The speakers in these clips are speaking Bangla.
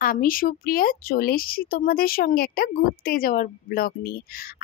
আমি সুপ্রিয়া চলে এসেছি তোমাদের সঙ্গে একটা ঘুরতে যাওয়ার ব্লগ নিয়ে।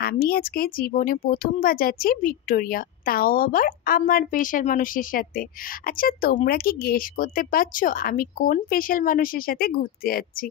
আমি আজকে জীবনে প্রথমবার যাচ্ছি ভিক্টোরিয়া, তাও আবার আমার স্পেশাল মানুষের সাথে। আচ্ছা, তোমরা কি গেস করতে পারছো আমি কোন স্পেশাল মানুষের সাথে ঘুরতে যাচ্ছি?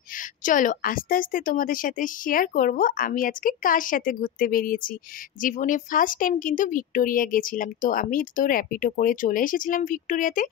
চলো আস্তে আস্তে তোমাদের সাথে শেয়ার করব আমি আজকে কার সাথে ঘুরতে বেরিয়েছি। জীবনে ফার্স্ট টাইম কিন্তু ভিক্টোরিয়া গেছিলাম, তো আমি তো র্যাপিডো করে চলে এসেছিলাম ভিক্টোরিয়াতে,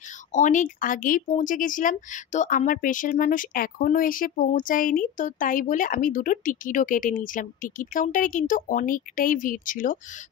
অনেক আগেই পৌঁছে গেছিলাম। তো আমার স্পেশাল মানুষ এখনও এসে পৌঁছায়নি, তো তাই বলে আমি দুটো টিকিটও কেটে নিয়েছিলাম। টিকিট কাউন্টারে কিন্তু অনেকটাই ভিড় ছিল,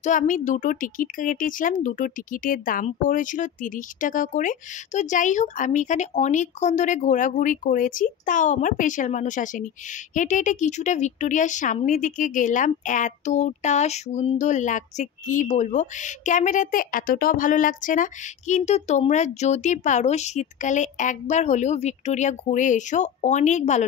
তো আমি দুটো টিকিট কেটেছিলাম। দুটো টিকিটের দাম পড়েছিল 30 টাকা করে। তো যাই হোক, আমি এখানে অনেকক্ষণ ধরে ঘোরাঘুরি করেছি, তাও আমার স্পেশাল মানুষ আসেনি। হেঁটে হেঁটে কিছুটা ভিক্টোরিয়ার সামনের দিকে গেলাম, এতটা সুন্দর লাগছে কি বলবো, ক্যামেরাতে এতটাও ভালো লাগছে না। কিন্তু তোমরা যদি পারো শীতকালে একবার হলেও ভিক্টোরিয়া ঘুরে এসো, অনেক ভালো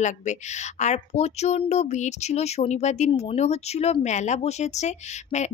লাগবে। আর প্রচণ্ড ভিড় ছিল শনিবার দিন, মনে হচ্ছিল মেলা বসেছে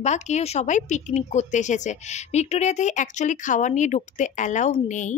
বা কেউ সবাই পিকনিক করতে এসেছে। ভিক্টোরিয়াতে অ্যাকচুয়ালি খাবার নিয়ে ঢুকতে অ্যালাউ নেই।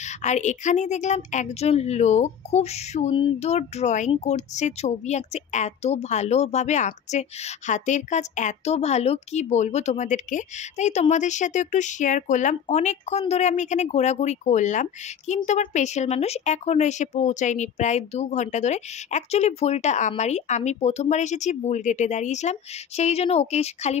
আর এখানে দেখলাম একজন লোক খুব সুন্দর ড্রয়িং করছে, ছবি আঁকছে, এত ভালোভাবে আঁকছে, হাতের কাজ এত ভালো কি বলবো তোমাদেরকে। তাই তোমাদের সাথে একটু শেয়ার করলাম। অনেকক্ষণ ধরে আমি এখানে ঘোরাঘুরি করলাম, কিন্তু আমার স্পেশাল মানুষ এখনও এসে পৌঁছায়নি, প্রায় 2 ঘন্টা ধরে। অ্যাকচুয়ালি ভুলটা আমারই, আমি প্রথমবার এসেছি ভুল গেটে দাঁড়িয়েছিলাম, সেই জন্য ওকে খালি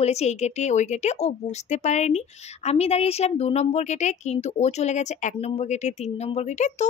বলেছি এই গেটে ওই গেটে, ও বুঝতে পারেনি। আমি দাঁড়িয়েছিলাম 2 নম্বর গেটে, কিন্তু ও চলে গেছে 1 নম্বর গেটে, 3 নম্বর গেটে, তো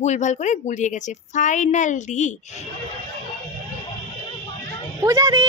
ভুলভাল করে গুলিয়ে গেছে। ফাইনালি পূজা দি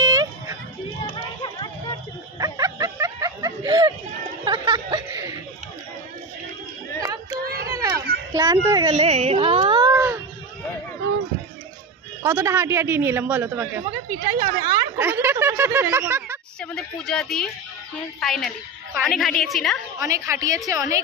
ক্লান্ত হয়ে গেলে কতটা হাঁটিয়ে হাঁটিয়ে নিয়ে এলাম বলো তোমাকে। আমাদের পূজা দি ফাইনালি অনেক হাঁটিয়েছি না, অনেক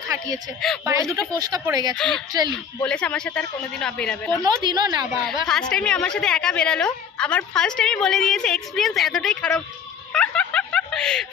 হাঁটিয়েছে পায়ে দুটো ফোসকা পড়ে গেছে লিটারালি। বলেছে আমার সাথে আর কোনোদিনও বেরাবে না, কোনোদিনও না বাবা। ফার্স্ট টাইমে আমার সাথে একা বেরালো, আবার ফার্স্ট টাইমই বলে দিয়েছে এক্সপিরিয়েন্স এতটাই খারাপ।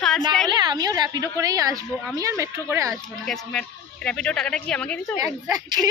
ফার্স্ট টাইমে আমিও র্যাপিডো করেই আসবো, আমি আর মেট্রো করে আসবো না। র্যাপিডো টাকাটা কি আমাকে দিতে হবে? এক্স্যাক্টলি।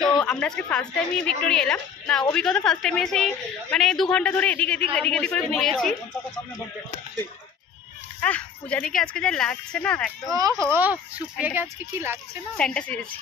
তো আমরা আজকে ফার্স্ট টাইমই ভিক্টোরিয়া এলাম, না অভিজ্ঞতা ফার্স্ট টাইমে এসেই মানে 2 ঘন্টা ধরে এদিক এদিক করে ঘুরেছি। পূজা দিকে আজকে যা লাগছে না একদম। ওহো, সুপ্রিয়াকে আজকে কি লাগছে না। স্যান্টা সেজেছি,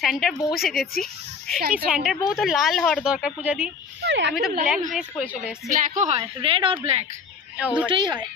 স্যান্টার বউ সেজেছি। এই স্যান্টার বউ তো লাল হওয়ার দরকার পূজা দি, আমি তো ব্ল্যাক ড্রেস পরে চলে এসেছি। ব্ল্যাকও হয়, রেড আর ব্ল্যাক দুটোই হয়।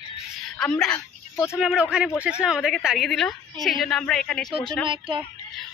প্রথমে আমরা ওখানে বসেছিলাম, আমাদেরকে তাড়িয়ে দিল, সেই জন্য আমরা এখানে এসে বসলাম। একটা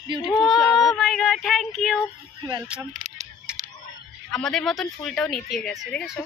beautiful flower. Oh my god, thank you, welcome. আমাদের মতন ফুলটাও নিতিয়ে গেছে, দেখেছো?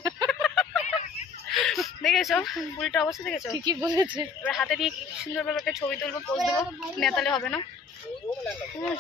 দেখেছো ফুলটা অবস্থা, দেখেছো? ঠিকই বলেছে। এবার হাতে নিয়ে কি সুন্দরভাবে একটা ছবি তুলবো, পোজ দেবো, নেতালে হবে না।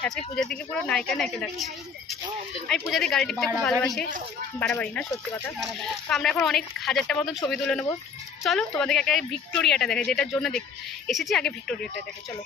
আজকে পূজার দিকে পুরো নায়িকা নায়িকা লাগছে। আমি পূজা দিয়ে গাড়ি টিপতে খুব ভালোবাসি, বাড়াবাড়ি না, সত্যি কথা। তো আমরা এখন অনেক হাজারটা মতন ছবি তুলে নেবো। চলো তোমাদেরকে আগে ভিক্টোরিয়াটা দেখাই, যেটার জন্য এসেছি, আগে ভিক্টোরিয়াটা দেখে চলো।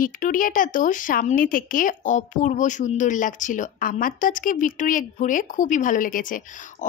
ভিক্টোরিয়াটা তো সামনে থেকে অপূর্ব সুন্দর লাগছিল। আমার তো আজকে ভিক্টোরিয়া ঘুরে খুবই ভালো লেগেছে।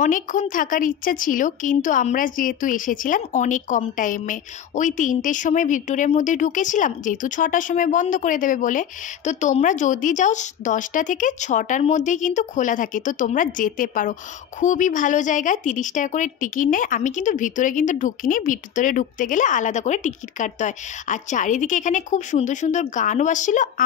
অনেকক্ষণ থাকার ইচ্ছা ছিল, কিন্তু আমরা যেহেতু এসেছিলাম অনেক কম টাইমে, ওই 3টের সময় ভিক্টোরিয়ার মধ্যে ঢুকেছিলাম, যেহেতু 6টার সময় বন্ধ করে দেবে বলে। তো তোমরা যদি যাও 10টা থেকে 6টার মধ্যেই কিন্তু খোলা থাকে, তো তোমরা যেতে পারো। খুবই ভালো জায়গা, 30 টাকা করে টিকিট নেয়। আমি কিন্তু ভিতরে কিন্তু ঢুকিনি, ভিতরে ঢুকতে গেলে আলাদা করে টিকিট কাটতে হয়। আর চারিদিকে এখানে খুব সুন্দর সুন্দর গানও আসছিল।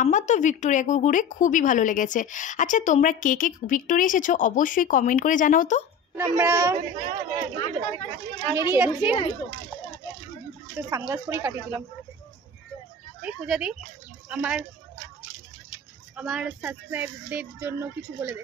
আমার তো ভিক্টোরিয়া ঘুরে খুবই ভালো লেগেছে। আচ্ছা, তোমরা কে কে ভিক্টোরিয়া এসেছো অবশ্যই কমেন্ট করে জানাও তো। আমরা বেরিয়ে যাচ্ছি, সানগ্লাস পরেই কাটিয়ে দিলাম। এই পূজা দি, আমার সাবস্ক্রাইবদের জন্য কিছু বলে দে।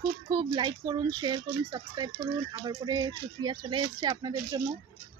খুব খুব লাইক করুন, শেয়ার করুন, সাবস্ক্রাইব করুন। আবার করে সুপ্রিয়া চলে এসছে আপনাদের জন্য,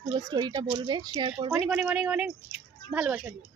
পুরো স্টোরিটা বলবে, শেয়ার করবে। অনেক অনেক অনেক অনেক ভালোবাসা দিই।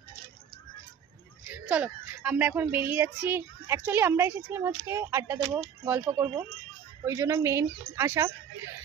চলো আমরা এখন বেরিয়ে যাচ্ছি। অ্যাকচুয়ালি আমরা এসেছিলাম আজকে আড্ডা দেবো, গল্প করব, ওই জন্য মেন আসা।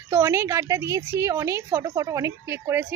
তো অনেক আড্ডা দিয়েছি, অনেক ফটো অনেক ক্লিক করেছি।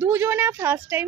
দুজনা ফার্স্ট টাইম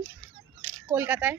কলকাতায়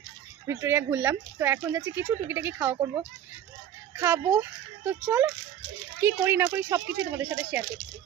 ভিক্টোরিয়া ঘুরলাম। তো এখন যাচ্ছি কিছু টুকিটাকি খাবো। তো চলো কি করি না করি সব কিছু তোমাদের সাথে শেয়ার করছি।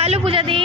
हेलो पूजा दी।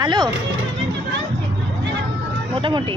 ভালো মোটামুটি।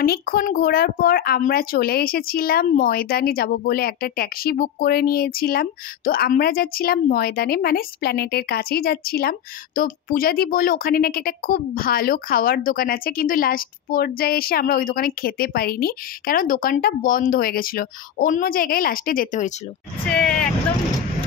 অনেকক্ষণ ঘোরার পর আমরা চলে এসেছিলাম ময়দানে যাব বলে একটা ট্যাক্সি বুক করে নিয়েছিলাম। তো আমরা যাচ্ছিলাম ময়দানে, মানে স্প্ল্যানেটের কাছেই যাচ্ছিলাম। তো পূজাদি বলল ওখানে নাকি একটা খুব ভালো খাওয়ার দোকান আছে, কিন্তু লাস্ট পর্যায়ে এসে আমরা ওই দোকানে খেতে পারিনি, কারণ দোকানটা বন্ধ হয়ে গেছিলো, অন্য জায়গায় লাস্টে যেতে হয়েছিল। সে একদম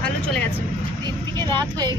আলো চলে গেছে, দিন থেকে রাত হয়ে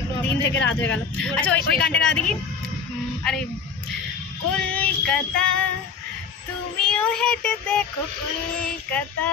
গেল। আচ্ছা ওই গানটা গা দেখি। আরে কলকাতা তুমিও হেঁটে দেখো কলকাতা।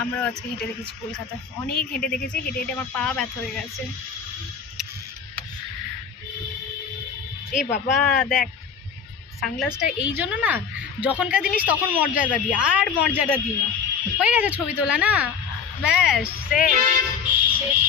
আমরাও আজকে হেঁটে দেখেছি কলকাতা, অনেক হেঁটে দেখেছি, হেঁটে হেঁটে আমার পা ব্যথা হয়ে গেছে। এ বাবা দেখ, সানগ্লাসটা এই জন্য না, যখনকার জিনিস তখন মর্যাদা দিই, আর মর্যাদা দিই না। হয়ে গেছে ছবি তোলা না, ব্যাস শেষ।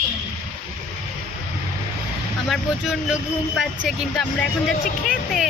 আমার প্রচন্ড ঘুম পাচ্ছে, কিন্তু আমরা এখন যাচ্ছি খেতে।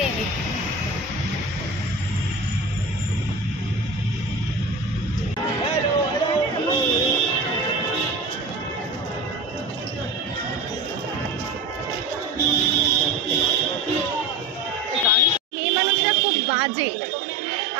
মেয়ে মানুষরা খুব বাজে,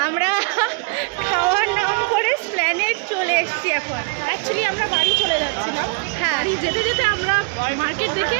আমরা খাওয়ার নাম করে স্প্ল্যানেট চলে এসেছি এখন। অ্যাকচুয়ালি আমরা বাড়ি চলে যাচ্ছিলাম, হ্যাঁ বাড়ি যেতে যেতে আমরা মার্কেট দেখে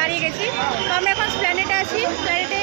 দাঁড়িয়ে গেছি। তো আমরা এখন স্প্ল্যানেটে আছি, স্প্ল্যানেটে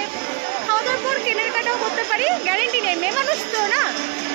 খাওয়া দাওয়ার পর কেনাকাটাও করতে পারি, গ্যারেন্টি নেই, মেয়ে মানুষ তো না,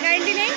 গ্যারেন্টি নেই।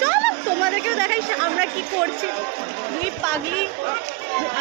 চলো তোমাদেরকেও দেখাই আমরা কি করছি। দুই পাগলি,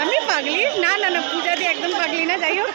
আমি পাগলি না, পূজা দিয়ে একদম পাগলি না, যাই হোক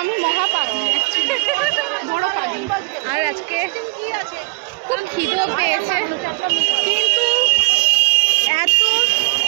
আমি মহা পাগলি, বড় পাগলি। আর আজকে খুব খিদেও পেয়েছে, কিন্তু এত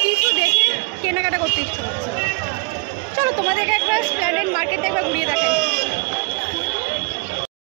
কিছু দেখে কেনাকাটা করতে ইচ্ছে করছে। চলো তোমাদেরকে একবার স্প্ল্যানেট মার্কেটটা একবার ঘুরিয়ে দেখাই।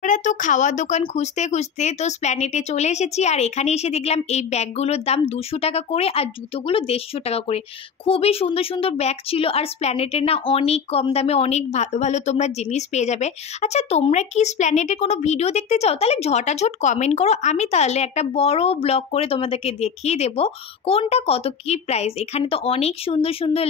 আমরা তো খাওয়ার দোকান খুঁজতে খুঁজতে তো স্প্ল্যানেটে চলে এসেছি, আর এখানে এসে দেখলাম এই ব্যাগগুলোর দাম 200 টাকা করে, আর জুতোগুলো 150 টাকা করে। খুবই সুন্দর সুন্দর ব্যাগ ছিল, আর স্প্ল্যানেটের না অনেক কম দামে অনেক ভালো ভালো তোমরা জিনিস পেয়ে যাবে। আচ্ছা তোমরা কি স্প্ল্যানেটে কোনো ভিডিও দেখতে চাও? তাহলে ঝটাঝট কমেন্ট করো, আমি তাহলে একটা বড় ব্লগ করে তোমাদেরকে দেখিয়ে দেবো কোনটা কত কি প্রাইস। এখানে তো অনেক সুন্দর সুন্দর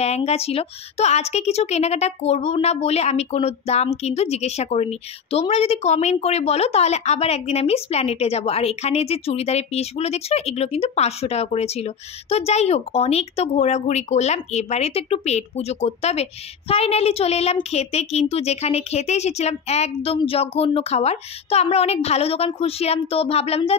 লেহেঙ্গা ছিল। তো আজকে কিছু কেনাকাটা করবো না বলে আমি কোনো দাম কিন্তু জিজ্ঞাসা করিনি। তোমরা যদি কমেন্ট করে বলো তাহলে আবার একদিন আমি স্প্ল্যানেটে যাব। আর এখানে যে চুড়িদারের পিসগুলো দেখছো এগুলো কিন্তু 500 টাকা করে ছিল। তো যাই হোক, অনেক তো ঘোরাঘুরি করলাম, এবারে তো একটু পেট পুজো করতে হবে। ফাইনালি চলে এলাম খেতে, কিন্তু যেখানে খেতে এসেছিলাম একদম জঘন্য খাবার। তো আমরা অনেক ভালো দোকান খুঁজছিলাম, তো ভাবলাম যে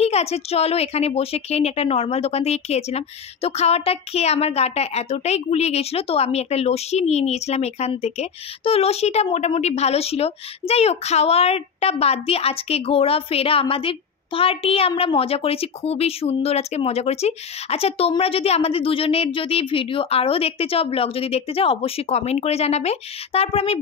ঠিক আছে চলো এখানে বসে খেয়ে নিই। একটা নর্মাল দোকান থেকে খেয়েছিলাম, তো খাওয়াটা খেয়ে আমার গাটা এতটাই গুলিয়ে গেছিলো, তো আমি একটা লস্যি নিয়ে নিয়েছিলাম এখান থেকে। তো লস্যিটা মোটামুটি ভালো ছিল। যাই হোক, খাওয়ারটা বাদ দিয়ে আজকে ঘোরাফেরা আমাদের পার্টি আমরা মজা করেছি, খুবই সুন্দর আজকে মজা করেছি। আচ্ছা তোমরা যদি আমাদের দুজনের যদি ভিডিও আরও দেখতে চাও, ব্লগ যদি দেখতে চাও, অবশ্যই কমেন্ট করে জানাবে। তারপর আমি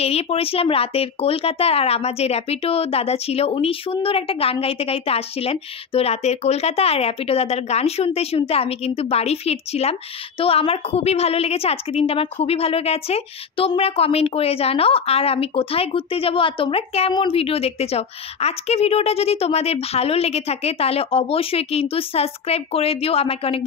বেরিয়ে পড়েছিলাম রাতের কলকাতা, আর আমার যে র্যাপিডো দাদা ছিল উনি সুন্দর একটা গান গাইতে গাইতে আসছিলেন। তো রাতের কলকাতা আর র্যাপিডো দাদার গান শুনতে শুনতে আমি কিন্তু বাড়ি ফিরছিলাম। তো আমার খুবই ভালো লেগেছে, আজকে দিনটা আমার খুবই ভালো গেছে। তোমরা কমেন্ট করে জানাও আর আমি কোথায় ঘুরতে যাব, আর তোমরা কেমন ভিডিও দেখতে চাও। আজকে ভিডিওটা যদি তোমাদের ভালো লেগে থাকে তাহলে অবশ্যই কিন্তু সাবস্ক্রাইব করে দিও, আমাকে অনেক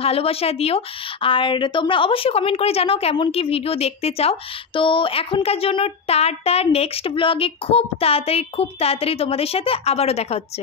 ভালোবাসা দিও। আর তোমরা অবশ্যই কমেন্ট করে জানাও কেমন কি ভিডিও দেখতে চাও। তো এখনকার জন্য টাটা, নেক্সট ব্লগে খুব তাড়াতাড়ি তোমাদের সাথে আবারও দেখা হচ্ছে।